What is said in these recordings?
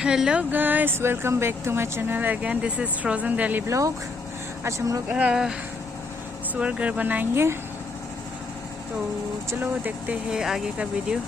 Hello guys, welcome back to my channel again. This is frozen daily blog. आज हम लोग सुअर घर बनाएंगे, तो चलो देखते हैं आगे का वीडियो।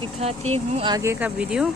दिखाती हूँ आगे का वीडियो।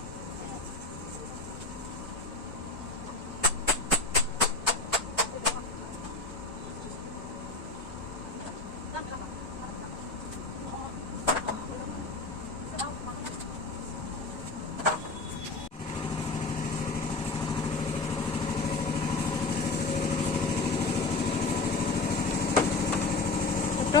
तो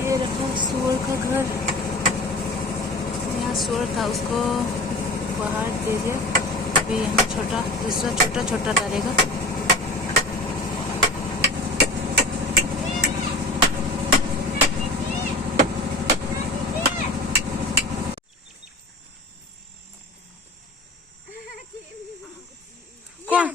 ये रखा सुअर का घर। यहाँ सुअर था, उसको बाहर दे दिया। अभी यहाँ दूसरा छोटा डालेगा।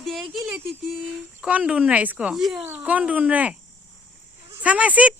देगी लेती थी। कौन ढूंढ रहा है इसको? कौन ढूंढ रहा है? समासित,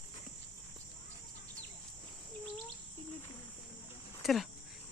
चलो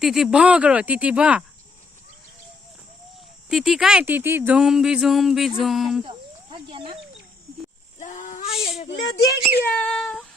तीती भाग करो। तीती भाग। तीती कहाँ है? तीती ज़ोंबी ज़ोंबी ज़ोंब। भाग गया ना? ले देख लिया।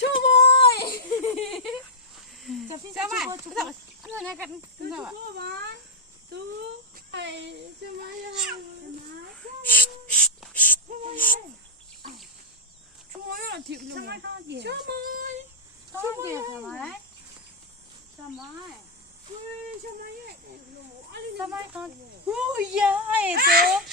चुमोय।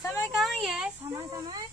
समय कहाँ है? समय समय